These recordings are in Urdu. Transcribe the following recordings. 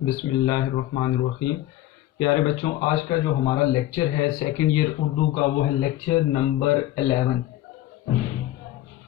بسم اللہ الرحمن الرحیم۔ پیارے بچوں، آج کا جو ہمارا لیکچر ہے سیکنڈ ایئر اردو کا، وہ ہے لیکچر نمبر 11،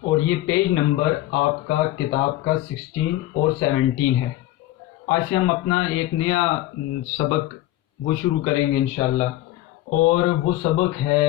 اور یہ پیج نمبر آپ کا کتاب کا 16 اور 17 ہے۔ آج سے ہم اپنا ایک نیا سبق وہ شروع کریں گے انشاءاللہ، اور وہ سبق ہے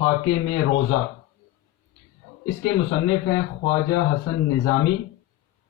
فاقے میں روضہ۔ اس کے مصنف ہیں خواجہ حسن نظامی،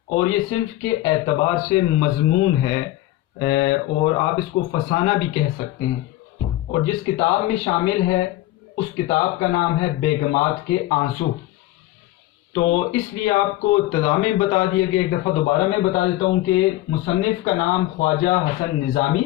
اور یہ صنف کے اعتبار سے مضمون ہے، اور آپ اس کو فسانہ بھی کہہ سکتے ہیں، اور جس کتاب میں شامل ہے اس کتاب کا نام ہے بیگمات کے آنسو۔ تو اس لیے آپ کو ابتدا میں بتا دیا گیا، ایک دفعہ دوبارہ میں بتا دیتا ہوں کہ مصنف کا نام خواجہ حسن نظامی،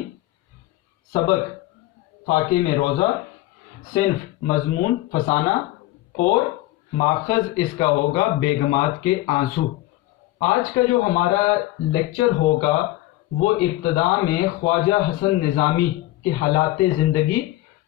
سبق فاقے میں روضہ، صنف مضمون فسانہ، اور ماخذ اس کا ہوگا بیگمات کے آنسو۔ آج کا جو ہمارا لیکچر ہوگا وہ ابتدا میں خواجہ حسن نظامی کے حالات زندگی،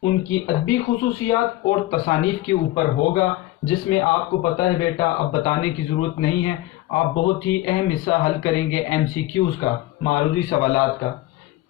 ان کی ادبی خصوصیات اور تصانیف کے اوپر ہوگا، جس میں آپ کو پتہ ہے بیٹا، اب بتانے کی ضرورت نہیں ہے، آپ بہت ہی اہم حصہ حل کریں گے MCQs کا، معروضی سوالات کا۔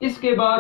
اس کے بعد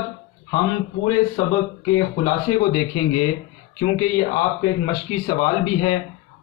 ہم پورے سبق کے خلاصے کو دیکھیں گے، کیونکہ یہ آپ کا ایک مشقی سوال بھی ہے،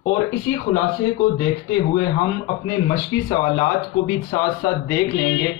اور اسی خلاصے کو دیکھتے ہوئے ہم اپنے مشقی سوالات کو بھی ساتھ ساتھ دیکھ لیں گے،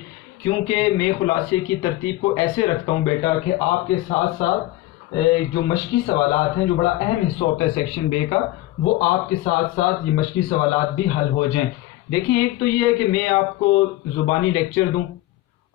کیونکہ میں خلاصے کی ترتیب کو ایسے رکھتا ہوں بیٹا کہ آپ کے ساتھ ساتھ جو مشقی سوالات ہیں، جو بڑا اہم حصہ ہوتا ہے سیکشن بے کا، وہ آپ کے ساتھ ساتھ یہ مشقی سوالات بھی حل ہو جائیں۔ دیکھیں، ایک تو یہ ہے کہ میں آپ کو زبانی لیکچر دوں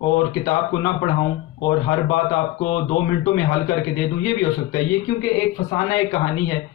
اور کتاب کو نہ پڑھاؤں، اور ہر بات آپ کو 2 منٹوں میں حل کر کے دے دوں، یہ بھی ہو سکتا ہے۔ یہ کیونکہ ایک فسانہ ایک کہانی ہے،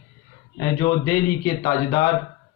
جو دہلی کے تاجدار،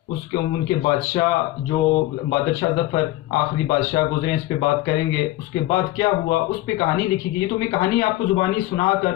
ان کے بادشاہ، جو بہادر شاہ ظفر آخری بادشاہ گزرے، اس پہ بات کریں گے۔ اس کے بعد کیا ہوا، اس پہ کہانی لکھی گئی، تو میں کہانی آپ کو زبانی سنا کر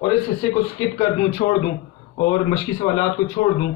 اور اس حصے کو سکپ کر دوں، چھوڑ دوں، اور مشقی سوالات کو چھوڑ دوں،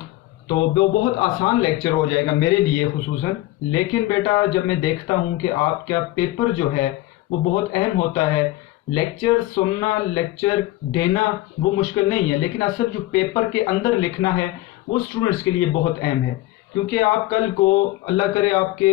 تو وہ بہت آسان لیکچر ہو جائے گا میرے لیے خصوصاً۔ لیکن بیٹا، جب میں دیکھتا ہوں کہ آپ کا پیپر جو ہے وہ بہت اہم ہوتا ہے، لیکچر سننا، لیکچر دینا وہ مشکل نہیں ہے، لیکن اصل جو پیپر کے اندر لکھنا ہے وہ اسٹوڈنٹس کے لیے بہت اہم ہے، کیونکہ آپ کل کو اللہ کرے آپ کے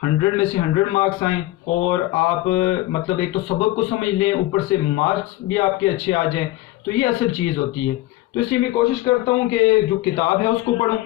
100 میں سے 100 مارکس آئیں، اور آپ مطلب ایک تو سبق کو سمجھ لیں، اوپر سے مارکس بھی آپ کے اچھے آ جائیں، تو یہ اصل چیز ہوتی ہے۔ تو اس لیے میں کوشش کرتا ہوں کہ جو کتاب ہے اس کو پڑھوں،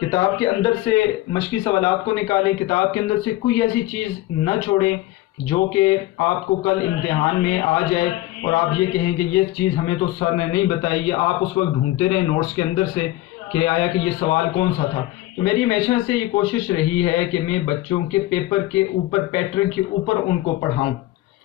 کتاب کے اندر سے مشقی سوالات کو نکالیں، کتاب کے اندر سے کوئی ایسی چیز نہ چھوڑیں جو کہ آپ کو کل امتحان میں آ جائے اور آپ یہ کہیں کہ یہ چیز ہمیں تو سر نے نہیں بتائی، یا آپ اس وقت ڈھونڈتے رہیں نوٹس کے اندر سے کہ آیا کہ یہ سوال کون سا تھا۔ تو میری ہمیشہ سے یہ کوشش رہی ہے کہ میں بچوں کے پیپر کے اوپر، پیٹرن کے اوپر ان کو پڑھاؤں،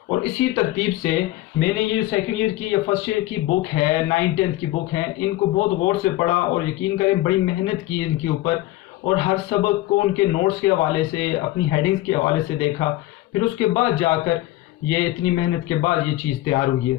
اور اسی ترتیب سے میں نے یہ سیکنڈ ایئر کی یا فرسٹ ایئر کی بک ہے، 9 10 کی بک ہے، ان کو بہت غور سے پڑھا، اور یقین کریں بڑی محنت کی ان کے اوپر، اور ہر سبق کو ان کے نوٹس کے حوالے سے، اپنی ہیڈنگز کے حوالے سے دیکھا، پھر اس کے بعد جا کر یہ اتنی محنت کے بعد یہ چیز تیار ہوئی ہے۔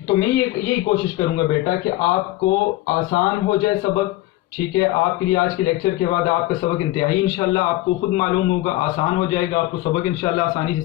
تو میں یہی کوشش کروں گا بیٹا کہ آپ کو آسان ہو جائے سبق، ٹھیک ہے؟ آپ کے لیے آج کے لیکچر کے بعد آپ کا سبق انتہائی انشاءاللہ آپ کو خود معلوم ہوگا، آسان ہو جائے گا، آپ کو سبق انشاءاللہ آسانی سے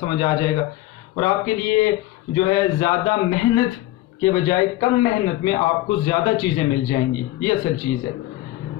سمجھ آ جائے گا، اور آپ کے لیے جو ہے زیادہ محنت کے بجائے کم محنت میں آپ کو زیادہ چیزیں مل جائیں گی، یہ اصل چیز ہے۔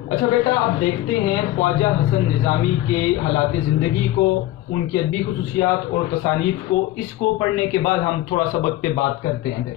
اچھا بیٹا، آپ دیکھتے ہیں خواجہ حسن نظامی کے حالات زندگی کو، ان کی ادبی خصوصیات اور تصانیف کو، اس کو پڑھنے کے بعد ہم تھوڑا سبق پہ بات کرتے ہیں۔ پھر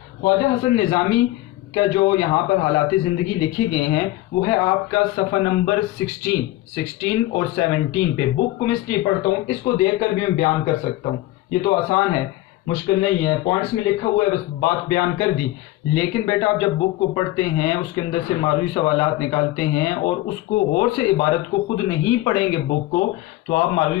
خواجہ حسن نظامی کا جو یہاں پر حالات زندگی لکھے گئے ہیں وہ ہے آپ کا صفحہ نمبر 16 اور 17 پہ۔ بک کو میں اس لیے پڑھتا ہوں، اس کو دیکھ کر بھی میں بیان کر سکتا ہوں، یہ تو آسان ہے، مشکل نہیں ہے، پوائنٹس میں لکھا ہوا ہے، بس بات بیان کر دی۔ لیکن بیٹا آپ جب بک کو پڑھتے ہیں، اس کے اندر سے معروضی سوالات نکالتے ہیں، اور اس کو غور سے عبارت کو خود نہیں پڑھیں گے بک کو، تو آپ معروضی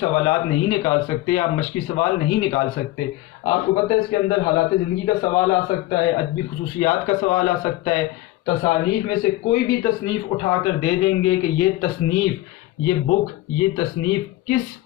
سوالات نہیں نکال سکتے، آپ مشقی سوال نہیں نکال سکتے۔ آپ کو پتہ ہے اس کے اندر حالات زندگی کا سوال آ سکتا ہے، ادبی خصوصیات کا سوال آ سکتا ہے، تصانیف میں سے کوئی بھی تصنیف اٹھا کر دے دیں گے کہ یہ تصنیف، یہ بک، یہ تصنیف کس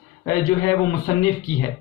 جو ہے وہ مصنف کی ہے،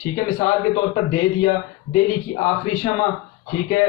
ٹھیک ہے؟ مثال کے طور پر دے دیا دہلی کی آخری شمع، ٹھیک ہے،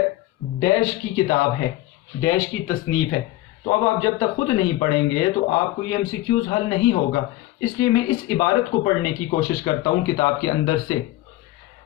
ڈیش کی کتاب ہے، ڈیش کی تصنیف ہے۔ تو اب آپ جب تک خود نہیں پڑھیں گے تو آپ کو یہ MCQs حل نہیں ہوگا، اس لیے میں اس عبارت کو پڑھنے کی کوشش کرتا ہوں کتاب کے اندر سے۔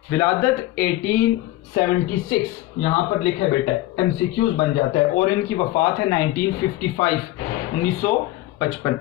ولادت 1876 یہاں پر لکھا ہے بیٹا، MCQs بن جاتا ہے، اور ان کی وفات ہے 1955، 1955۔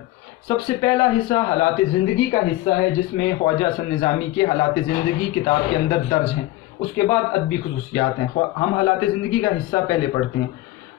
سب سے پہلا حصہ حالات زندگی کا حصہ ہے، جس میں خواجہ حسن نظامی کے حالات زندگی کتاب کے اندر درج ہیں۔ اس کے بعد ادبی خصوصیات ہیں۔ ہم حالات زندگی کا حصہ پہلے پڑھتے ہیں۔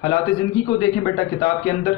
حالات زندگی کو دیکھیں بیٹا، کتاب کے اندر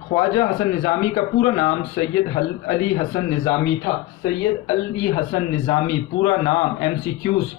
خواجہ حسن نظامی کا پورا نام سید علی حسن نظامی تھا۔ سید علی حسن نظامی پورا نام، MCQs،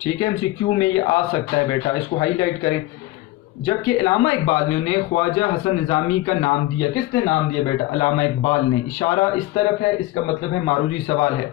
ٹھیک ہے، MCQ میں یہ آ سکتا ہے بیٹا، اس کو ہائی لائٹ کریں۔ جبکہ علامہ اقبال نے انہیں خواجہ حسن نظامی کا نام دیا۔ کس نے نام دیا بیٹا؟ علامہ اقبال نے۔ اشارہ اس طرف ہے، اس کا مطلب ہے معروضی سوال ہے۔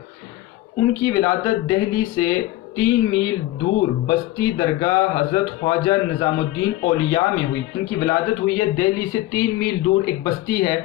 ان کی ولادت دہلی سے 3 میل دور بستی درگاہ حضرت خواجہ نظام الدین اولیاء میں ہوئی۔ ان کی ولادت ہوئی ہے دہلی سے 3 میل دور، ایک بستی ہے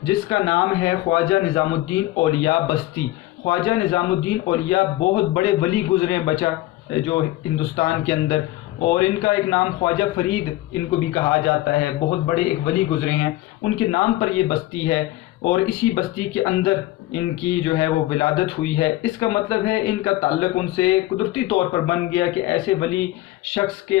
جس کا نام ہے خواجہ نظام الدین اولیاء بستی۔ خواجہ نظام الدین اولیاء بہت بڑے ولی گزرے ہیں بچہ جو ہندوستان کے اندر، اور ان کا ایک نام خواجہ فرید ان کو بھی کہا جاتا ہے، بہت بڑے ایک ولی گزرے ہیں، ان کے نام پر یہ بستی ہے، اور اسی بستی کے اندر ان کی جو ہے وہ ولادت ہوئی ہے۔ اس کا مطلب ہے ان کا تعلق ان سے قدرتی طور پر بن گیا کہ ایسے ولی شخص کے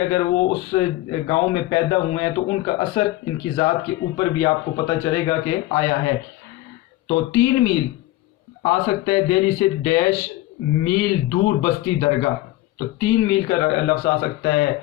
اگر وہ اس گاؤں میں پیدا ہوئے ہیں تو ان کا اثر ان کی ذات کے اوپر بھی آپ کو پتہ چلے گا کہ آیا ہے۔ تو 3 میل آ سکتا ہے دہلی سے ڈیش میل دور بستی درگاہ، تو 3 میل کا لفظ آ سکتا ہے،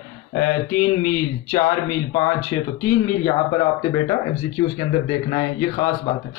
3 میل، 4 میل، 5، 6، تو 3 میل یہاں پر آپ نے بیٹا MCQs کے اندر دیکھنا ہے، یہ خاص بات ہے۔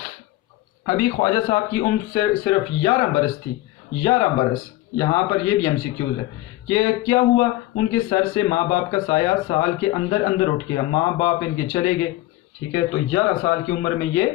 ابھی خواجہ صاحب کی عمر صرف 11 برس تھی، 11 برس، یہاں پر یہ بھی MCQs ہے کہ کیا ہوا، ان کے سر سے ماں باپ کا سایہ سال کے اندر اندر اٹھ گیا، ماں باپ ان کے چلے گئے، ٹھیک ہے، تو 11 سال کی عمر میں یہ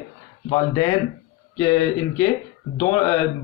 والدین کے ان کے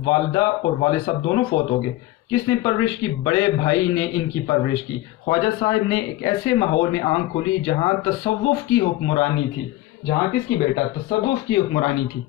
والدہ اور والد صاحب دونوں فوت ہو گئے۔ کس نے پرورش کی؟ بڑے بھائی نے ان کی پرورش کی۔ خواجہ صاحب نے ایک ایسے ماحول میں آنکھ کھولی جہاں تصوف کی حکمرانی تھی، جہاں کس کی بیٹا؟ تصوف کی حکمرانی تھی۔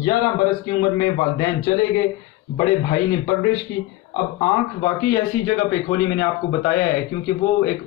11 برس کی عمر میں والدین چلے گئے، بڑے بھائی نے پرورش کی۔ اب آنکھ واقعی ایسی جگہ پہ کھولی، میں نے آپ کو بتایا ہے، کیونکہ وہ ایک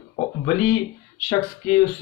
ولی شخص کے اس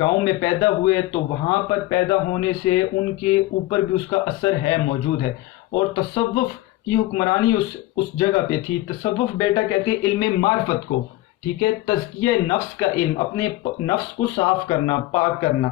گاؤں میں پیدا ہوئے، تو وہاں پر پیدا ہونے سے ان کے اوپر بھی اس کا اثر ہے، موجود ہے، اور تصوف کی حکمرانی اس جگہ پہ تھی۔ تصوف بیٹا کہتے ہیں علم معرفت کو، ٹھیک ہے، تزکیہ نفس کا علم، اپنے نفس کو صاف کرنا، پاک کرنا،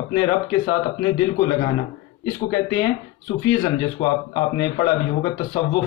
اپنے رب کے ساتھ اپنے دل کو لگانا، اس کو کہتے ہیں صوفیزم، جس کو آپ نے پڑھا بھی ہوگا، تصوف،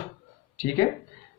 ٹھیک ہے۔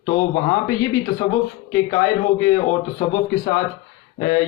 تو وہاں پہ یہ بھی تصوف کے قائل ہو گئے، اور تصوف کے ساتھ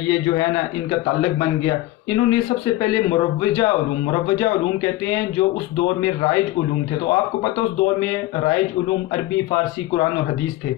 یہ جو ہے نا ان کا تعلق بن گیا۔ انہوں نے سب سے پہلے مروجہ علوم کہتے ہیں جو اس دور میں رائج علوم تھے، تو آپ کو پتہ اس دور میں رائج علوم عربی، فارسی، قرآن اور حدیث تھے،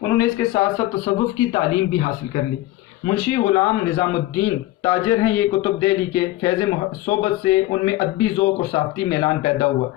انہوں نے اس کے ساتھ ساتھ تصوف کی تعلیم بھی حاصل کر لی۔ منشی غلام نظام الدین تاجر ہیں یہ کتب دہلی کے، فیض صحبت سے ان میں ادبی ذوق اور صافتی میلان پیدا ہوا،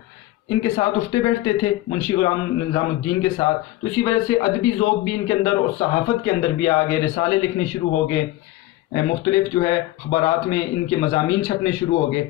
ان کے ساتھ اٹھتے بیٹھتے تھے منشی غلام نظام الدین کے ساتھ، تو اسی وجہ سے ادبی ذوق بھی ان کے اندر اور صحافت کے اندر بھی آ گئے، رسالے لکھنے شروع ہو گئے، مختلف جو ہے اخبارات میں ان کے مضامین چھپنے شروع ہو گئے۔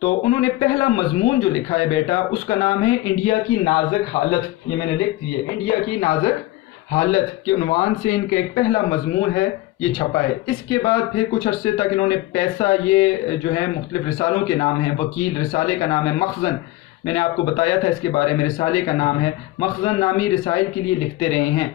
تو انہوں نے پہلا مضمون جو لکھا ہے بیٹا، اس کا نام ہے انڈیا کی نازک حالت، یہ میں نے لکھ دی ہے، انڈیا کی نازک حالت کے عنوان سے ان کا ایک پہلا مضمون ہے، یہ چھپا ہے۔ اس کے بعد پھر کچھ عرصے تک انہوں نے پیسہ، یہ جو ہے مختلف رسالوں کے نام ہیں، وکیل رسالے کا نام ہے، مخزن، میں نے آپ کو بتایا تھا اس کے بارے میں، رسالے کا نام ہے مخزن، نامی رسائل کے لیے لکھتے رہے ہیں۔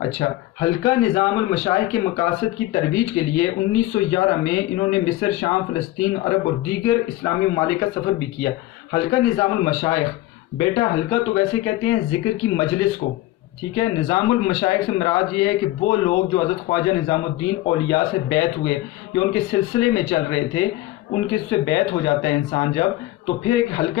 اچھا، حلقہ نظام المشائخ کے مقاصد کی ترویج کے لیے 1911 میں انہوں نے مصر، شام، فلسطین، عرب اور دیگر اسلامی ممالک کا سفر بھی کیا۔ حلقہ نظام المشائخ بیٹا، حلقہ تو ویسے کہتے ہیں ذکر کی مجلس کو، ٹھیک ہے، نظام المشائخ سے مراد یہ ہے کہ وہ لوگ جو حضرت خواجہ نظام الدین اولیاء سے بیعت ہوئے یا ان کے سلسلے میں چل رہے تھے، ان کے سے بیعت ہو جاتا ہے انسان جب، تو پھر ایک حلقہ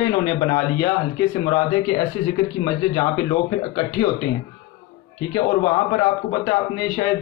انہوں نے بنا لیا۔ حلقے سے مراد ہے کہ ایسے ذکر کی مجلس جہاں پہ لوگ پھر اکٹھے ہوتے ہیں، ٹھیک ہے، اور وہاں پر آپ کو پتہ، آپ نے شاید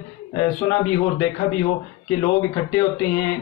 سنا بھی ہو اور دیکھا بھی ہو کہ لوگ اکٹھے ہوتے ہیں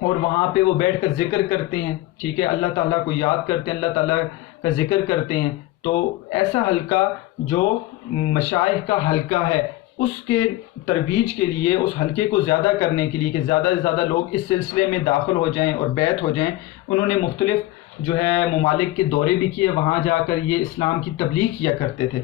اور وہاں پہ وہ بیٹھ کر ذکر کرتے ہیں، ٹھیک ہے، اللہ تعالیٰ کو یاد کرتے ہیں، اللہ تعالیٰ کا ذکر کرتے ہیں۔ تو ایسا حلقہ جو مشائخ کا حلقہ ہے، اس کے ترویج کے لیے، اس حلقے کو زیادہ کرنے کے لیے کہ زیادہ سے زیادہ لوگ اس سلسلے میں داخل ہو جائیں اور بیعت ہو جائیں، انہوں نے مختلف جو ہے ممالک کے دورے بھی کیے، وہاں جا کر یہ اسلام کی تبلیغ کیا کرتے تھے۔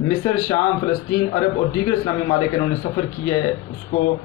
مصر، شام، فلسطین، عرب اور دیگر اسلامی ممالک انہوں نے سفر کیا ہے، اس کو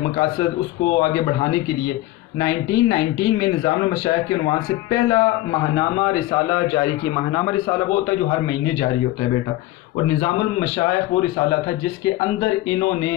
مقاصد اس کو آگے بڑھانے کے لیے۔ 1919 میں نظام المشائخ کے عنوان سے پہلا ماہنامہ رسالہ جاری کی۔ ماہنامہ رسالہ وہ ہوتا ہے جو ہر مہینے جاری ہوتا ہے بیٹا، اور نظام المشائخ وہ رسالہ تھا جس کے اندر انہوں نے،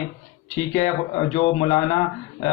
ٹھیک ہے، جو مولانا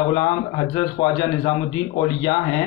غلام حضرت خواجہ نظام الدین اولیاء ہیں،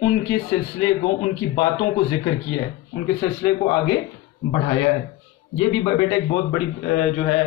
ان کے سلسلے کو، ان کی باتوں کو ذکر کیا ہے، ان کے سلسلے کو آگے بڑھایا ہے۔ یہ بھی بیٹا ایک بہت بڑی جو ہے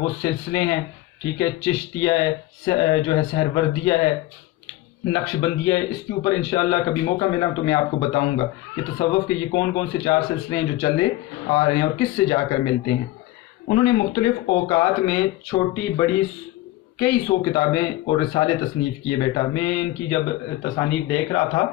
وہ سلسلے ہیں، ٹھیک ہے، چشتیہ ہے، جو ہے سہروردیہ ہے، نقش بندیہ ہے۔ اس کے اوپر انشاءاللہ کبھی موقع ملا تو میں آپ کو بتاؤں گا کہ تصوف کے یہ کون کون سے 4 سلسلے ہیں جو چلے آ رہے ہیں اور کس سے جا کر ملتے ہیں۔ انہوں نے مختلف اوقات میں چھوٹی بڑی کئی 100 کتابیں اور رسالے تصنیف کیے بیٹا۔ میں ان کی جب تصانیف دیکھ رہا تھا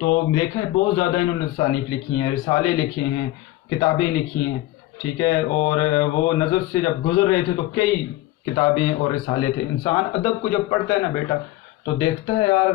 تو دیکھا ہے بہت زیادہ انہوں نے تصانیف لکھی ہیں، رسالے لکھے ہیں، کتابیں لکھی ہیں، ٹھیک ہے، اور وہ نظر سے جب گزر رہے تھے تو کئی کتابیں اور رسالے تھے۔ انسان ادب کو جب پڑھتا ہے نا بیٹا تو دیکھتا ہے یار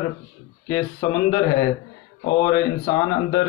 کہ سمندر ہے، اور انسان اندر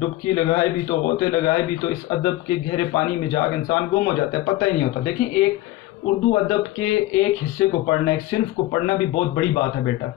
ڈبکی لگائے بھی تو غوطے لگائے بھی تو اس ادب کے گہرے پانی میں جا کے انسان گم ہو جاتا ہے، پتہ ہی نہیں ہوتا۔ دیکھیں ایک اردو ادب کے ایک حصے کو پڑھنا، ایک صنف کو پڑھنا بھی بہت بڑی بات ہے بیٹا۔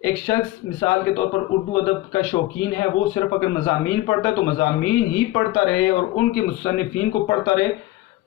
ایک شخص مثال کے طور پر اردو ادب کا شوقین ہے، وہ صرف اگر مضامین پڑھتا ہے تو مضامین ہی پڑھتا رہے اور ان کے مصنفین کو پڑھتا رہے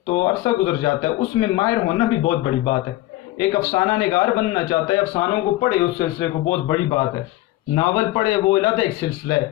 تو عرصہ گزر جاتا ہے۔ اس میں ماہر ہونا بھی بہت بڑی بات ہے۔ ایک افسانہ نگار بننا چاہتا ہے، افسانوں کو پڑھے، اس سلسلے کو، بہت بڑی بات ہے۔ ناول پڑھے، وہ علیحدہ ایک سلسلہ ہے،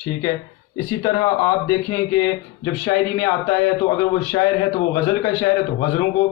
ٹھیک ہے۔ اسی طرح آپ دیکھیں کہ جب شاعری میں آتا ہے تو اگر وہ شاعر ہے تو وہ غزل کا شاعر ہے تو غزلوں کو،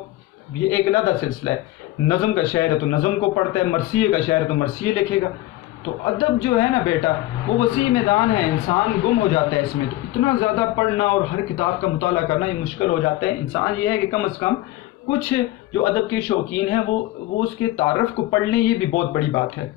یہ ایک علیحدہ سلسلہ ہے۔ نظم کا شاعر ہے تو نظم کو پڑھتا ہے، مرثیے کا شاعر ہے تو مرثیے لکھے گا۔ تو ادب جو ہے نا بیٹا وہ وسیع میدان ہے، انسان گم ہو جاتا ہے اس میں۔ تو اتنا زیادہ پڑھنا اور ہر کتاب کا مطالعہ کرنا یہ مشکل ہو جاتا ہے۔ انسان یہ ہے کہ کم از کم کچھ جو ادب کے شوقین ہیں وہ اس کے تعارف کو پڑھ لیں، یہ بھی بہت بڑی بات ہے۔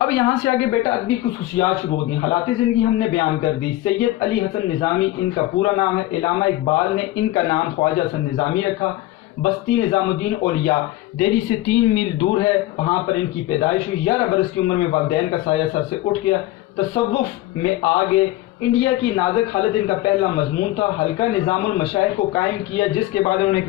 اب یہاں سے آگے بیٹا ادبی خصوصیات شروع ہوگی۔ حالات زندگی ہم نے بیان کر دی۔ سید علی حسن نظامی ان کا پورا نام ہے۔ علامہ اقبال نے ان کا نام خواجہ حسن نظامی رکھا۔ بستی نظام الدین اولیاء دہلی سے 3 میل دور ہے، وہاں پر ان کی پیدائش ہوئی۔ 11 برس کی عمر میں والدین کا سایہ سر سے اٹھ گیا، تصوف میں آگے۔ انڈیا کی نازک حالت ان کا پہلا مضمون تھا۔ حلقہ نظام المشائخ کو قائم کیا، جس کے بعد انہوں نے ایک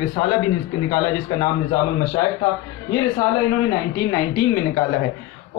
رسالہ بھی نکالا جس کا نام نظام المشائخ تھا۔ یہ رسالہ انہوں نے 1919 میں نکالا ہے،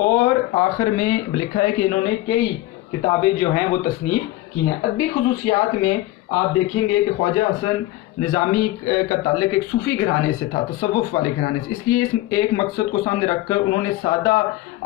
اور آخر میں لکھا ہے کہ انہوں نے کئی کتابیں جو ہیں وہ تصنیف کی ہیں۔ ادبی خصوصیات میں آپ دیکھیں گے کہ خواجہ حسن نظامی کا تعلق ایک صوفی گھرانے سے تھا، تصوف والے گھرانے سے، اس لیے اس ایک مقصد کو سامنے رکھ کر انہوں نے سادہ،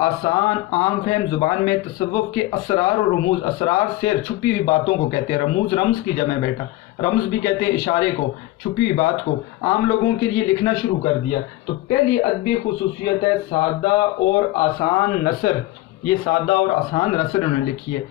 آسان، عام فہم زبان میں تصوف کے اسرار اور رموز، اسرار سیر چھپی ہوئی باتوں کو کہتے ہیں، رموز رمز کی جمع بیٹا، رمز بھی کہتے ہیں اشارے کو، چھپی ہوئی بات کو، عام لوگوں کے لیے لکھنا شروع کر دیا۔ تو پہلی ادبی خصوصیت ہے سادہ اور آسان نثر۔ یہ سادہ اور آسان نثر انہوں نے لکھی ہے۔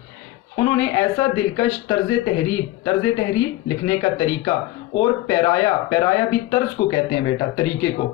انہوں نے ایسا دلکش طرز تحریر لکھنے کا طریقہ اور پیرایا بھی طرز کو کہتے ہیں بیٹا، طریقے کو،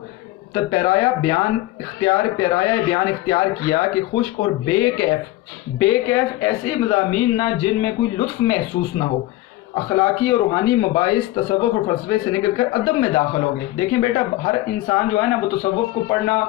پیرایا بیان اختیار کیا کہ خشک اور بے کیف ایسے مضامین نہ جن میں کوئی لطف محسوس نہ ہو۔ اخلاقی اور روحانی مباحث تصوف اور فلسفے سے نکل کر ادب میں داخل ہو گئے۔ دیکھیں بیٹا ہر انسان جو ہے نا وہ تصوف کو پڑھنا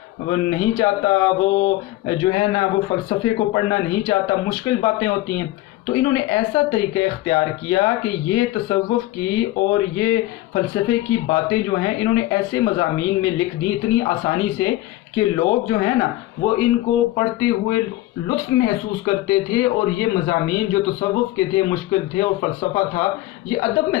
وہ نہیں چاہتا، وہ جو ہے نا وہ فلسفے کو پڑھنا نہیں چاہتا، مشکل باتیں ہوتی ہیں۔ تو انہوں نے ایسا طریقہ اختیار کیا کہ یہ تصوف کی اور یہ فلسفے کی باتیں جو ہیں انہوں نے ایسے مضامین میں لکھ دی اتنی آسانی سے کہ لوگ جو ہیں نا وہ ان کو پڑھتے ہوئے لطف محسوس کرتے تھے، اور یہ مضامین جو تصوف کے تھے مشکل تھے اور فلسفہ تھا یہ ادب میں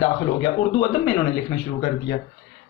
داخل ہو گیا، اردو ادب میں انہوں نے لکھنا شروع کر دیا۔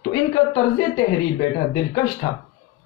تو ان کا طرز تحریر بیٹا دلکش تھا،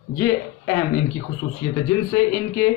یہ اہم ان کی خصوصیت ہے، جن سے ان کے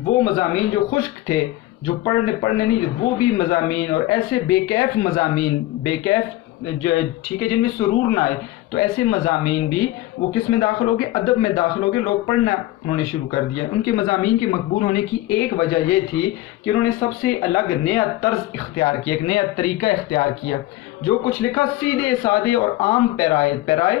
وہ مضامین جو خشک تھے، جو پڑھنے نہیں، وہ بھی مضامین، اور ایسے بے کیف مضامین، بے کیف جو ٹھیک ہے جن میں سرور نہ آئے، تو ایسے مضامین بھی وہ کس میں داخل ہو گئے، ادب میں داخل ہو گئے، لوگ پڑھنا انہوں نے شروع کر دیا۔ ان کے مضامین کے مقبول ہونے کی ایک وجہ یہ تھی کہ انہوں نے سب سے الگ نیا طرز اختیار کیا، ایک نیا طریقہ اختیار کیا۔ جو کچھ لکھا سیدھے سادے اور عام پیرائے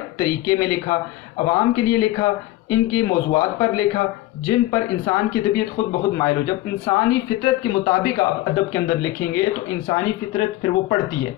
طریقے میں لکھا، عوام کے لیے لکھا، ان کے موضوعات پر لکھا جن پر انسان کی طبیعت خود بخود مائل ہو۔ جب انسانی فطرت کے مطابق آپ ادب کے اندر لکھیں گے تو انسانی فطرت پھر وہ پڑھتی ہے،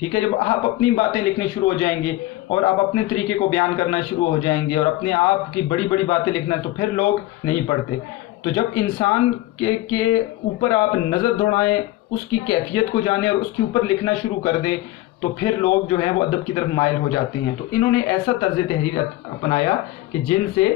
ٹھیک ہے۔ جب آپ اپنی باتیں لکھنے شروع ہو جائیں گے اور آپ اپنے طریقے کو بیان کرنا شروع ہو جائیں گے اور اپنے آپ کی بڑی بڑی باتیں لکھنا، تو پھر لوگ نہیں پڑھتے۔ تو جب انسان کے اوپر آپ نظر دوڑائیں، اس کی کیفیت کو جانیں اور اس کے اوپر لکھنا شروع کر دیں، تو پھر لوگ جو ہیں وہ ادب کی طرف مائل ہو جاتے ہیں۔ تو انہوں نے ایسا طرز تحریر اپنایا کہ جن سے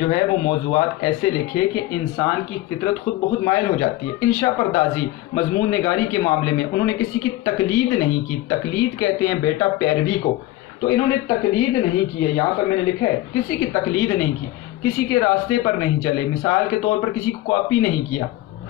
جو ہے وہ موضوعات ایسے لکھے کہ انسان کی فطرت خود بخود مائل ہو جاتی ہے۔ انشاء پردازی، مضمون نگاری کے معاملے میں انہوں نے کسی کی تقلید نہیں کی۔ تقلید کہتے ہیں بیٹا پیروی کو، تو انہوں نے تقلید نہیں کی ہے، یہاں پر میں نے لکھا ہے کسی کی تقلید نہیں کی، کسی کے راستے پر نہیں چلے، مثال کے طور پر کسی کو کاپی نہیں کیا،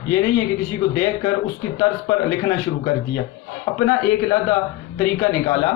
یہ نہیں ہے کہ کسی کو دیکھ کر اس کی طرز پر لکھنا شروع کر دیا، اپنا ایک علیحدہ طریقہ نکالا،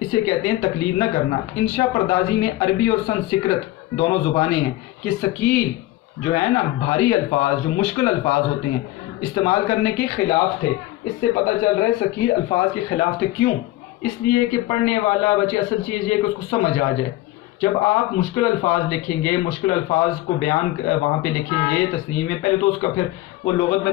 اسے کہتے ہیں تقلید نہ کرنا۔ انشاء پردازی میں عربی اور سنسکرت دونوں زبانیں ہیں کہ ثقیل جو ہے نا بھاری الفاظ، جو مشکل الفاظ ہوتے ہیں، استعمال کرنے کے خلاف تھے۔ اس سے پتہ چل رہا ہے ثقیل الفاظ کے خلاف تھے۔ کیوں؟ اس لیے کہ پڑھنے والا بچے اصل چیز یہ ہے کہ اس کو سمجھ آ جائے۔ جب آپ مشکل الفاظ لکھیں گے، مشکل الفاظ کو بیان وہاں پہ لکھیں گے تصنیف میں، پہلے تو اس کا پھر وہ لغت میں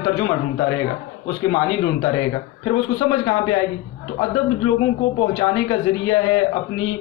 ترجمہ ڈھونڈتا رہے گا، اس کے معنی ڈھونڈتا رہے گا، پھر وہ اس کو سمجھ کہاں پہ آئے گی؟ تو ادب لوگوں کو پہنچانے کا ذریعہ ہے، اپنی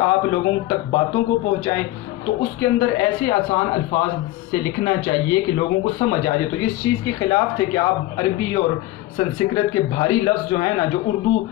آپ لوگوں تک باتوں کو پہنچائیں، تو اس کے اندر ایسے آسان الفاظ سے لکھنا چاہیے کہ لوگوں کو سمجھ آ جائے۔ تو اس چیز کے خلاف تھے کہ آپ عربی اور سنسکرت کے بھاری لفظ جو ہیں نا، جو اردو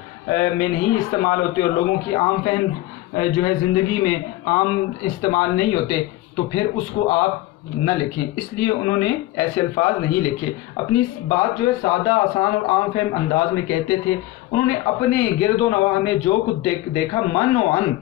میں نہیں استعمال ہوتے اور لوگوں کی عام فہم جو ہے زندگی میں عام استعمال نہیں ہوتے، تو پھر اس کو آپ نہ لکھیں۔ اس لیے انہوں نے ایسے الفاظ نہیں لکھے، اپنی بات جو ہے سادہ، آسان اور عام فہم انداز میں کہتے تھے۔ انہوں نے اپنے گرد و نواح میں جو کچھ دیکھا من و عن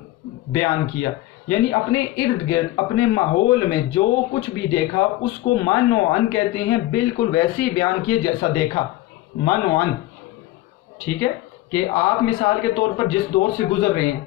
بیان کیا، یعنی اپنے ارد گرد، اپنے ماحول میں جو کچھ بھی دیکھا اس کو من و عن کہتے ہیں، بالکل ویسے ہی بیان کیے جیسا دیکھا، من و عن۔ ٹھیک ہے کہ آپ مثال کے طور پر جس دور سے گزر رہے ہیں،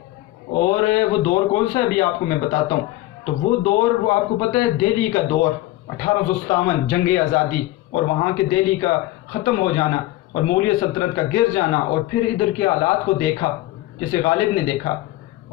اور وہ دور کون سا ہے ابھی آپ کو میں بتاتا ہوں، تو وہ دور وہ آپ کو پتہ ہے دہلی کا دور، 1857 جنگ آزادی، اور وہاں کے دہلی کا ختم ہو جانا اور مغلیہ سلطنت کا گر جانا، اور پھر ادھر کے حالات کو دیکھا جیسے غالب نے دیکھا،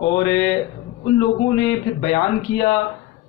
اور ان لوگوں نے پھر بیان کیا،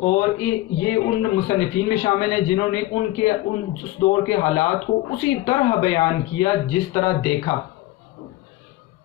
اور یہ ان مصنفین میں شامل ہیں جنہوں نے اس دور کے حالات کو اسی طرح بیان کیا جس طرح دیکھا۔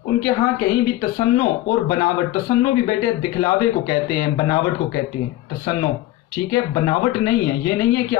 ان کے ہاں کہیں بھی تصنع اور بناوٹ، تصنع بھی بیٹے دکھلاوے کو کہتے ہیں، بناوٹ کو کہتے ہیں تصنع، ٹھیک ہے، بناوٹ نہیں ہے۔ یہ نہیں ہے کہ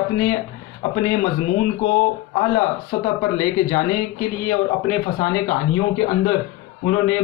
اپنے مضمون کو اعلیٰ سطح پر لے کے جانے کے لیے اور اپنے فسانے کہانیوں کے اندر انہوں نے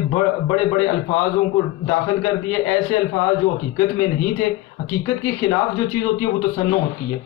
بڑے بڑے الفاظوں کو داخل کر دیے، ایسے الفاظ جو حقیقت میں نہیں تھے۔ حقیقت کے خلاف جو چیز ہوتی ہے وہ تصنع ہوتی ہے،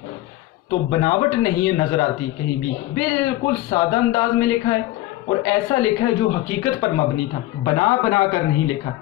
تو بناوٹ نہیں ہے نظر آتی کہیں بھی، بالکل سادہ انداز میں لکھا ہے، اور ایسا لکھا ہے جو حقیقت پر مبنی تھا، بنا کر نہیں لکھا۔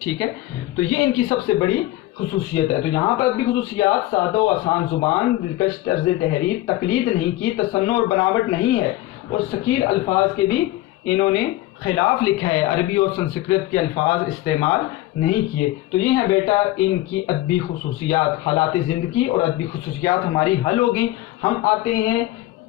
ٹھیک ہے، تو یہ ان کی سب سے بڑی خصوصیت ہے۔ تو یہاں پر بھی خصوصیات، سادہ و آسان زبان، دلکش طرز تحریر، تقلید نہیں کی، تصنع اور بناوٹ نہیں ہے، اور ثقیل الفاظ کے بھی انہوں نے خلاف لکھا ہے، عربی اور سنسکرت کے الفاظ استعمال نہیں کیے۔ تو یہ ہے بیٹا ان کی ادبی خصوصیات، حالات زندگی اور ادبی خصوصیات ہماری حل ہو گئیں۔ ہم آتے ہیں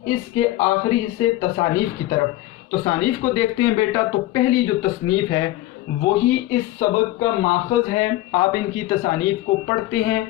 اس کے آخری حصے تصانیف کی طرف۔ تصانیف کو دیکھتے ہیں بیٹا، تو پہلی جو تصنیف ہے وہی اس سبق کا ماخذ ہے۔ آپ ان کی تصانیف کو پڑھتے ہیں،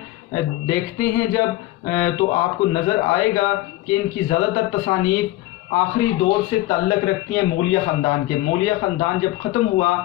دیکھتے ہیں جب، تو آپ کو نظر آئے گا کہ ان کی زیادہ تر تصانیف آخری دور سے تعلق رکھتی ہیں مغلیہ خاندان کے۔ مغلیہ خاندان جب ختم ہوا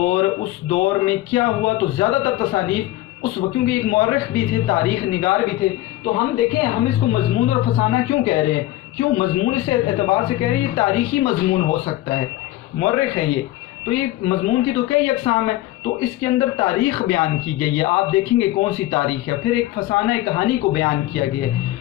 اور اس دور میں کیا ہوا، تو زیادہ تر تصانیف اس وقت، کیونکہ ایک مورخ بھی تھے، تاریخ نگار بھی تھے، تو ہم دیکھیں ہم اس کو مضمون اور فسانہ کیوں کہہ رہے ہیں؟ کیوں مضمون اس اعتبار سے کہہ رہے ہیں یہ تاریخی مضمون ہو سکتا ہے، مورخ ہے یہ، تو یہ مضمون کی تو کئی اقسام ہے، تو اس کے اندر تاریخ بیان کی گئی ہے، آپ دیکھیں گے کون سی تاریخ ہے۔ پھر ایک فسانہ کہانی کو بیان کیا گیا ہے،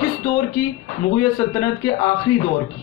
کس دور کی؟ مغلیہ سلطنت کے آخری دور کی،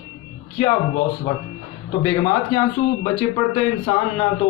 کیا ہوا اس وقت۔ تو بیگمات کے آنسو بچے پڑھتے ہیں انسان نا، تو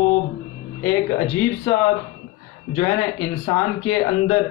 ایک عجیب سا جو ہے نا انسان کے اندر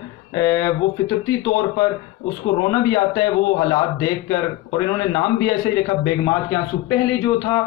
وہ فطرتی طور پر اس کو رونا بھی آتا ہے وہ حالات دیکھ کر، اور انہوں نے نام بھی ایسے ہی لکھا، بیگمات کے آنسو۔ پہلے جو تھا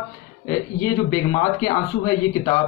یہ جو بیگمات کے آنسو ہے یہ کتاب،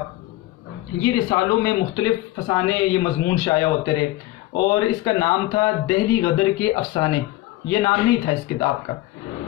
یہ رسالوں میں مختلف فسانے، یہ مضمون شائع ہوتے رہے، اور اس کا نام تھا دہلی غدر کے افسانے، یہ نام نہیں تھا اس کتاب کا۔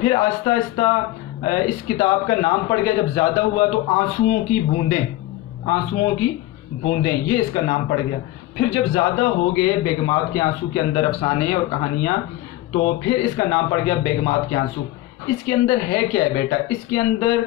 پھر آہستہ آہستہ اس کتاب کا نام پڑ گیا، جب زیادہ ہوا تو آنسوؤں کی بوندیں، آنسوؤں کی بوندیں، یہ اس کا نام پڑ گیا۔ پھر جب زیادہ ہو گئے بیگمات کے آنسو کے اندر افسانے اور کہانیاں، تو پھر اس کا نام پڑ گیا بیگمات کے آنسو۔ اس کے اندر ہے کیا ہے بیٹا؟ اس کے اندر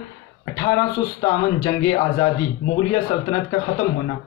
1857 جنگ آزادی، مغلیہ سلطنت کا ختم ہونا،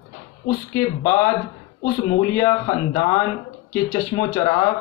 اس کے بعد اس مغلیہ خاندان کے چشم و چراغ،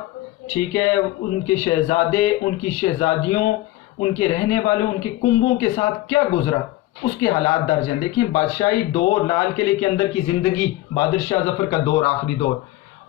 ٹھیک ہے، ان کے شہزادے، ان کی شہزادیوں، ان کے رہنے والوں، ان کے کنبوں کے ساتھ کیا گزرا، اس کے حالات درج ہیں۔ دیکھیں بادشاہی دور، لال قلعے کے اندر کی زندگی، بہادر شاہ ظفر کا دور، آخری دور،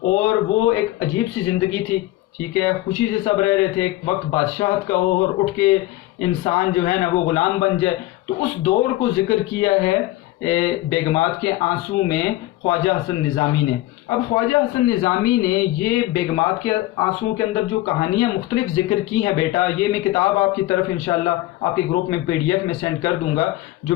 اور وہ ایک عجیب سی زندگی تھی، ٹھیک ہے، خوشی سے سب رہ رہے تھے۔ ایک وقت بادشاہت کا ہو اور اٹھ کے انسان جو ہے نا وہ غلام بن جائے، تو اس دور کو ذکر کیا ہے بیگمات کے آنسو میں خواجہ حسن نظامی نے. اب خواجہ حسن نظامی نے یہ بیگمات کے آنسو کے اندر جو کہانیاں مختلف ذکر کی ہیں بیٹا، یہ میں کتاب آپ کی طرف انشاءاللہ آپ کے گروپ میں PDF میں سینڈ کر دوں گا. جو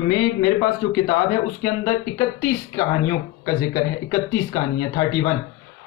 میرے پاس جو کتاب ہے اس کے اندر 31 کہانیوں کا ذکر ہے، 31 کہانیاں 31.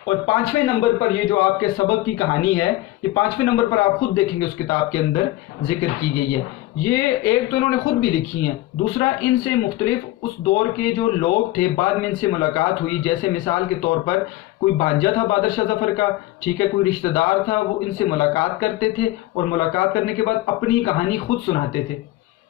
اور 5ویں نمبر پر یہ جو آپ کے سبق کی کہانی ہے، یہ 5ویں نمبر پر آپ خود دیکھیں گے اس کتاب کے اندر ذکر کی گئی ہے. یہ ایک تو انہوں نے خود بھی لکھی ہیں، دوسرا ان سے مختلف اس دور کے جو لوگ تھے بعد میں ان سے ملاقات ہوئی. جیسے مثال کے طور پر کوئی بھانجا تھا بہادر شاہ ظفر کا، ٹھیک ہے، کوئی رشتہ دار تھا، وہ ان سے ملاقات کرتے تھے اور ملاقات کرنے کے بعد اپنی کہانی خود سناتے تھے.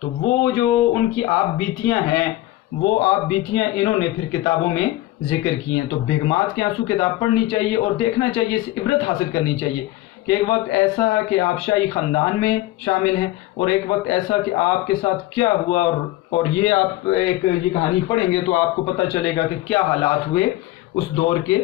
تو وہ جو ان کی آپ بیتیاں ہیں، وہ آپ بیتیاں انہوں نے پھر کتابوں میں ذکر کی ہیں. تو بیگمات کے آنسو کتاب پڑھنی چاہیے اور دیکھنا چاہیے، اس سے عبرت حاصل کرنی چاہیے کہ ایک وقت ایسا کہ آپ شاہی خاندان میں شامل ہیں اور ایک وقت ایسا کہ آپ کے ساتھ کیا ہوا، اور یہ آپ یہ کہانی پڑھیں گے تو آپ کو پتہ چلے گا کہ کیا حالات ہوئے اس دور کے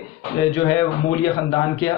جو ہے مولیہ خاندان کے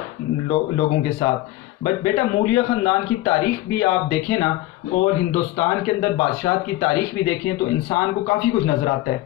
لوگوں کے ساتھ. بٹ بیٹا مولیہ خاندان کی تاریخ بھی آپ دیکھیں نا، اور ہندوستان کے اندر بادشاہت کی تاریخ بھی دیکھیں تو انسان کو کافی کچھ نظر آتا ہے.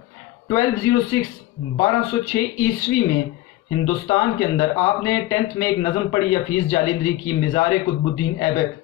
1206 عیسوی میں ہندوستان کے اندر آپ نے 10th میں ایک نظم پڑھی حفیظ جالندری کی، مزار قطب الدین ایبک.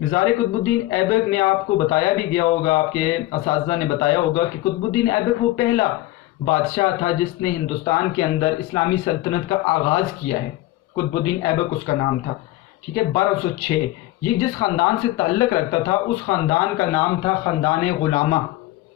مزار قطب الدین ایبک میں آپ کو بتایا بھی گیا ہوگا، آپ کے اساتذہ نے بتایا ہوگا کہ قطب الدین ایبک وہ پہلا بادشاہ تھا جس نے ہندوستان کے اندر اسلامی سلطنت کا آغاز کیا ہے. قطب الدین ایبک اس کا نام تھا، ٹھیک ہے. 1206 یہ جس خاندان سے تعلق رکھتا تھا اس خاندان کا نام تھا خاندان غلامہ.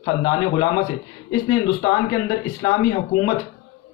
خاندان غلامہ سے اس نے ہندوستان کے اندر اسلامی حکومت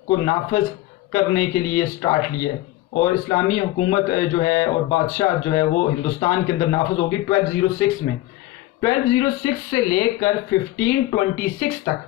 کو نافذ کرنے کے لیے سٹارٹ لیا ہے، اور اسلامی حکومت جو ہے اور بادشاہ جو ہے وہ ہندوستان کے اندر نافذ ہوگی 1206 میں. 1206 سے لے کر 1526 تک،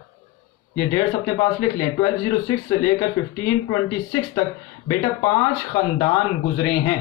یہ ڈیٹس اپنے پاس لکھ لیں، 1206 سے لے کر 1526 تک بیٹا 5 خاندان گزرے ہیں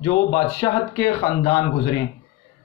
جو بادشاہت کے خاندان گزرے ہیں.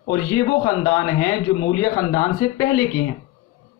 اور یہ وہ خاندان ہیں جو مولیہ خاندان سے پہلے کے ہیں.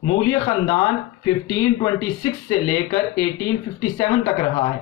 مولیہ خاندان 1526 سے لے کر 1857 تک رہا ہے،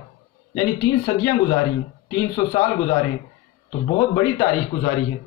یعنی 3 صدیاں گزاری ہیں، 300 سال گزارے ہیں. تو بہت بڑی تاریخ گزاری ہے.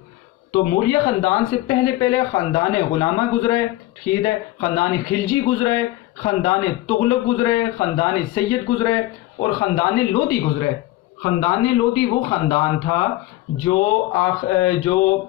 تو مولیہ خاندان سے پہلے خاندان غلامہ گزرا ہے، ٹھیک ہے، خاندان خلجی گزرا ہے، خاندان تغلق گزرا ہے، خاندان سید گزرا ہے، اور خاندان لودھی گزرا ہے. خاندان لودھی وہ خاندان تھا جو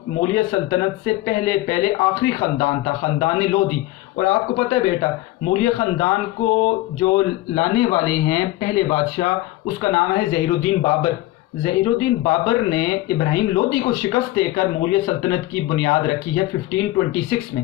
مولیہ سلطنت سے پہلے آخری خاندان تھا، خاندان لودھی. اور آپ کو پتہ ہے بیٹا مولیہ خاندان کو جو لانے والے ہیں پہلے بادشاہ، اس کا نام ہے ظہیر الدین بابر. ظہیر الدین بابر نے ابراہیم لودھی کو شکست دے کر مولیہ سلطنت کی بنیاد رکھی ہے 1526 میں.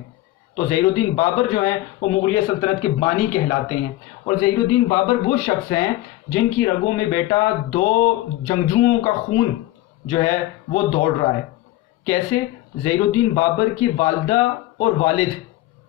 تو ظہیر الدین بابر جو ہیں وہ مغلیہ سلطنت کے بانی کہلاتے ہیں. اور ظہیر الدین بابر وہ شخص ہیں جن کی رگوں میں بیٹا 2 جنگجوؤں کا خون جو ہے وہ دوڑ رہا ہے. کیسے؟ ظہیر الدین بابر کی والدہ اور والد،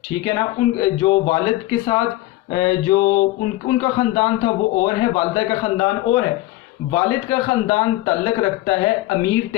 ٹھیک ہے نا، ان جو والد کے ساتھ جو ان کا خاندان تھا وہ اور ہے، والدہ کا خاندان اور ہے. والد کا خاندان تعلق رکھتا ہے امیر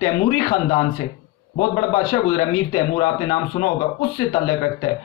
تیموری خاندان سے. بہت بڑا بادشاہ گزرا امیر تیمور، آپ نے نام سنا ہوگا، اس سے تعلق رکھتا ہے.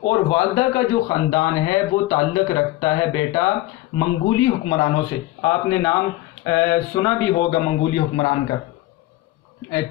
اور والدہ کا جو خاندان ہے وہ تعلق رکھتا ہے بیٹا منگولی حکمرانوں سے. آپ نے نام سنا بھی ہوگا منگولی حکمران کا،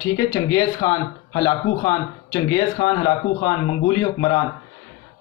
ٹھیک ہے، چنگیز خان ہلاکو خان منگولی حکمران.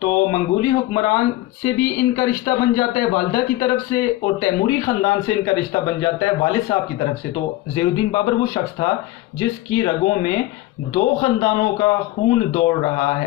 تو منگولی حکمران سے بھی ان کا رشتہ بن جاتا ہے والدہ کی طرف سے، اور تیموری خاندان سے ان کا رشتہ بن جاتا ہے والد صاحب کی طرف سے. تو ظہیر الدین بابر وہ شخص تھا جس کی رگوں میں 2 خاندانوں کا خون دوڑ رہا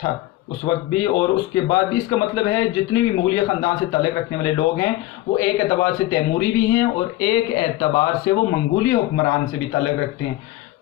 تھا اس وقت بھی اور اس کے بعد بھی. اس کا مطلب ہے جتنے بھی مغلیہ خاندان سے تعلق رکھنے والے لوگ ہیں وہ ایک اعتبار سے تیموری بھی ہیں اور ایک اعتبار سے وہ منگولی حکمران سے بھی تعلق رکھتے ہیں.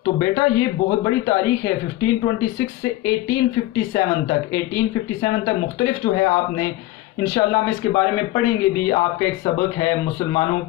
تو بیٹا یہ بہت بڑی تاریخ ہے 1526 سے 1857 تک مختلف جو ہے آپ نے انشاءاللہ ہم اس کے بارے میں پڑھیں گے بھی. آپ کا ایک سبق ہے مسلمانوں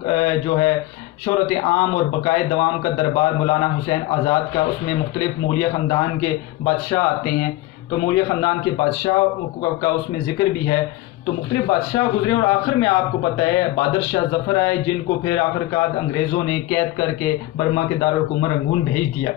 جو ہے شہرت عام اور بقائے دوام کا دربار مولانا حسین آزاد کا. اس میں مختلف مولیہ خاندان کے بادشاہ آتے ہیں، تو مولیہ خاندان کے بادشاہ کا اس میں ذکر بھی ہے. تو مختلف بادشاہ گزرے اور آخر میں آپ کو پتہ ہے بہادر شاہ ظفر آئے، جن کو پھر آخرکار انگریزوں نے قید کر کے برما کے دارالحکومت رنگون بھیج دیا،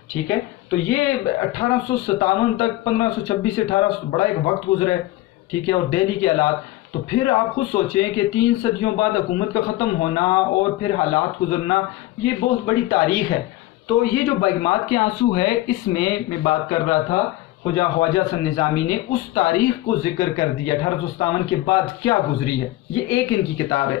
ٹھیک ہے. تو یہ 1857 تک 1526 سے 1800 بڑا ایک وقت گزرا ہے، ٹھیک ہے. اور دہلی کے حالات، تو پھر آپ خود سوچیں کہ 3 صدیوں بعد حکومت کا ختم ہونا اور پھر حالات گزرنا، یہ بہت بڑی تاریخ ہے. تو یہ جو بیگمات کے آنسو ہے اس میں بات کر رہا تھا خواجہ حسن نظامی نے اس تاریخ کو ذکر کر دیا 1857 کے بعد کیا گزری ہے. یہ ایک ان کی کتاب ہے.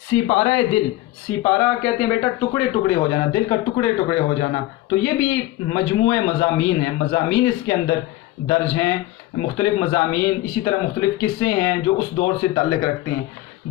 سپارہ دل، سپارہ کہتے ہیں بیٹا ٹکڑے ٹکڑے ہو جانا، دل کا ٹکڑے ٹکڑے ہو جانا. تو یہ بھی مجموعہ مضامین ہیں، مضامین اس کے اندر درج ہیں، مختلف مضامین، اسی طرح مختلف قصے ہیں جو اس دور سے تعلق رکھتے ہیں.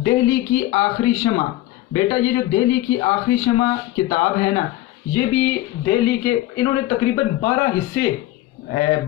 دہلی کی آخری شمع، بیٹا یہ جو دہلی کی آخری شمع کتاب ہے نا، یہ بھی دہلی کے انہوں نے تقریباً 12 حصے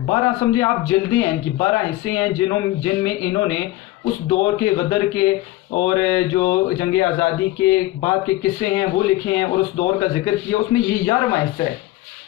12 سمجھے آپ جلدیں ہیں ان کی، 12 حصے ہیں جن میں انہوں نے اس دور کے غدر کے اور جو جنگ آزادی کے بعد کے قصے ہیں وہ لکھے ہیں اور اس دور کا ذکر کیا. اس میں یہ 11واں حصہ ہے.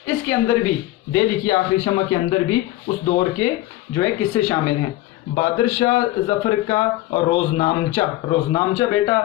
اس کے اندر بھی دہلی کی آخری شمع کے اندر بھی اس دور کے جو ہے قصے شامل ہیں. بہادر شاہ ظفر کا روزنامچہ، روزنامچہ بیٹا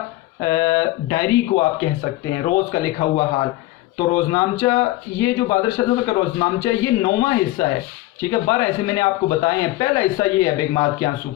ڈائری کو آپ کہہ سکتے ہیں، روز کا لکھا ہوا حال. تو روزنامچہ یہ جو بہادر شاہ ظفر کا روزنامچہ یہ 9واں حصہ ہے. ٹھیک ہے، 12 حصے میں نے آپ کو بتائے ہیں. پہلا حصہ یہ ہے بیگمات کے آنسو،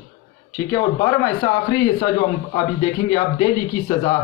ٹھیک ہے، اور 12واں حصہ آخری حصہ جو ہم ابھی دیکھیں گے آپ، دہلی کی سزا،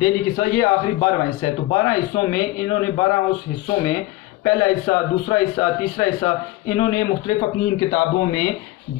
دہلی کی سزا، یہ آخری 12واں حصہ ہے. تو 12 حصوں میں انہوں نے 12 اس حصوں میں پہلا حصہ، دوسرا حصہ، تیسرا حصہ، انہوں نے مختلف اپنی ان کتابوں میں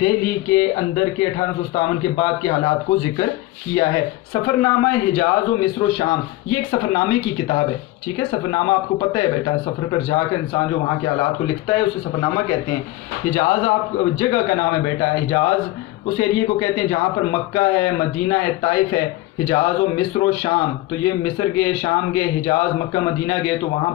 دہلی کے اندر کے 1857 کے بعد کے حالات کو ذکر کیا ہے. سفر نامہ حجاز و مصر و شام، یہ ایک سفر نامے کی کتاب ہے. ٹھیک ہے، سفر نامہ آپ کو پتہ ہے بیٹا، سفر پر جا کر انسان جو وہاں کے حالات کو لکھتا ہے اسے سفر نامہ کہتے ہیں. حجاز آپ جگہ کا نام ہے بیٹا، حجاز اس ایریے کو کہتے ہیں جہاں پر مکہ ہے، مدینہ ہے، طائف ہے. حجاز و مصر و شام، تو یہ مصر گئے، شام گئے، حجاز، مکہ، مدینہ گئے، تو وہاں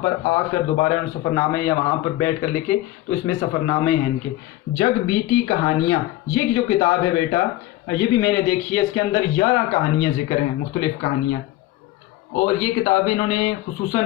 پر آ کر دوبارہ انہوں نے سفر نامے یا وہاں پر بیٹھ کر لکھے، تو اس میں سفر نامے ہیں ان کے. جگ بیتی کہانیاں، یہ جو کتاب ہے بیٹا یہ بھی میں نے دیکھی ہے، اس کے اندر 11 کہانیاں ذکر ہیں، مختلف کہانیاں. اور یہ کتابیں انہوں نے خصوصاً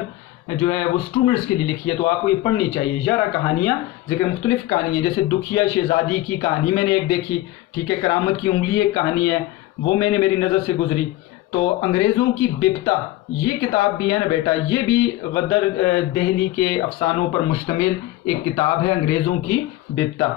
جو ہے وہ اسٹوڈنٹس کے لیے لکھی ہے، تو آپ کو یہ پڑھنی چاہیے. 11 کہانیاں ذکر، مختلف کہانیاں، جیسے دکھیا شہزادی کی کہانی میں نے ایک دیکھی. ٹھیک ہے، کرامت کی انگلی ایک کہانی ہے، وہ میں نے میری نظر سے گزری. تو انگریزوں کی بپتا، یہ کتاب بھی ہے نا بیٹا، یہ بھی غدر دہلی کے افسانوں پر مشتمل ایک کتاب ہے، انگریزوں کی بپتا.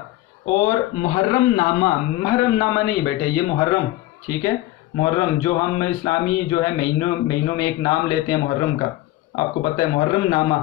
اور محرم نامہ، محرم نامہ نہیں بیٹے، یہ محرم، ٹھیک ہے، محرم جو ہم اسلامی جو ہے مہینوں میں ایک نام لیتے ہیں محرم کا، آپ کو پتہ ہے محرم نامہ.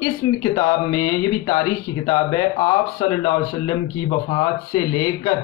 اس کتاب میں یہ بھی تاریخ کی کتاب ہے، آپ صلی اللہ علیہ وسلم کی وفات سے لے کر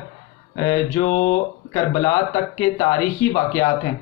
جو کربلا تک کے تاریخی واقعات ہیں،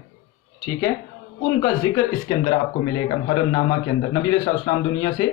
ٹھیک ہے، ان کا ذکر اس کے اندر آپ کو ملے گا. محرم نامہ کے اندر نبی صلی اللہ علیہ وسلم دنیا سے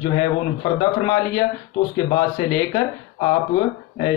جو ہے وہ پردہ فرما لیا، تو اس کے بعد سے لے کر آپ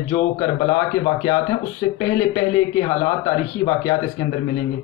جو کربلا کے واقعات ہیں اس سے پہلے کے حالات، تاریخی واقعات اس کے اندر ملیں گے.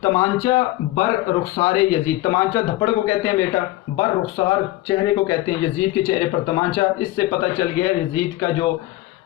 تمانچہ بر رخسار یزید، تمانچہ دھپڑ کو کہتے ہیں بیٹا، بر رخسار چہرے کو کہتے ہیں، یزید کے چہرے پر تمانچہ. اس سے پتہ چل گیا یزید کا جو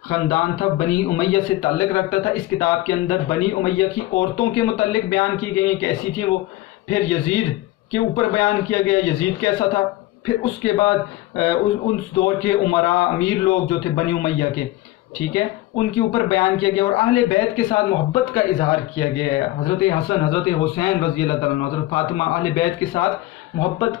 خاندان تھا بنی امیہ سے تعلق رکھتا تھا. اس کتاب کے اندر بنی امیہ کی عورتوں کے متعلق بیان کی گئی ہیں، کیسی تھیں وہ. پھر یزید کے اوپر بیان کیا گیا یزید کیسا تھا. پھر اس کے بعد اس دور کے عمراء، امیر لوگ جو تھے بنی امیہ کے، ٹھیک ہے، ان کے اوپر بیان کیا گیا. اور اہل بیت کے ساتھ محبت کا اظہار کیا گیا ہے. حضرت حسن، حضرت حسین رضی اللہ تعالیٰ عنہ، حضرت فاطمہ، اہل بیت کے ساتھ محبت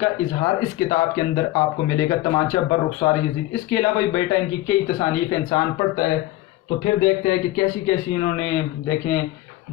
کا اظہار اس کتاب کے اندر آپ کو ملے گا، تمانچہ بر رخسار یزید. اس کے علاوہ بھی بیٹا ان کی کئی تصانیف انسان پڑھتا ہے تو پھر دیکھتا ہے کہ کیسی کیسی انہوں نے دیکھیں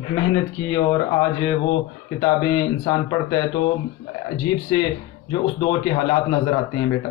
محنت کی، اور آج وہ کتابیں انسان پڑھتا ہے تو عجیب سے جو اس دور کے حالات نظر آتے ہیں بیٹا.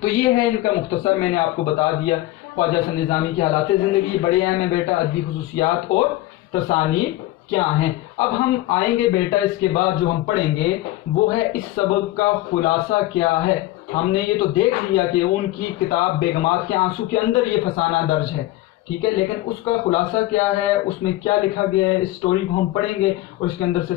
تو یہ ہے ان کا مختصر، میں نے آپ کو بتا دیا خواجہ حسن نظامی کی حالات زندگی، بڑے اہم ہیں بیٹا، ادبی خصوصیات اور تصانیف کیا ہیں. اب ہم آئیں گے بیٹا، اس کے بعد جو ہم پڑھیں گے وہ ہے اس سبق کا خلاصہ کیا ہے. ہم نے یہ تو دیکھ لیا کہ ان کی کتاب بیگمات کے آنسو کے اندر یہ فسانہ درج ہے، ٹھیک ہے، لیکن اس کا خلاصہ کیا ہے، اس میں کیا لکھا گیا ہے، اس سٹوری کو ہم پڑھیں گے اور اس کے اندر سے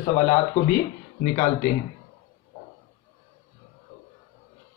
سوالات کو بھی نکالتے ہیں.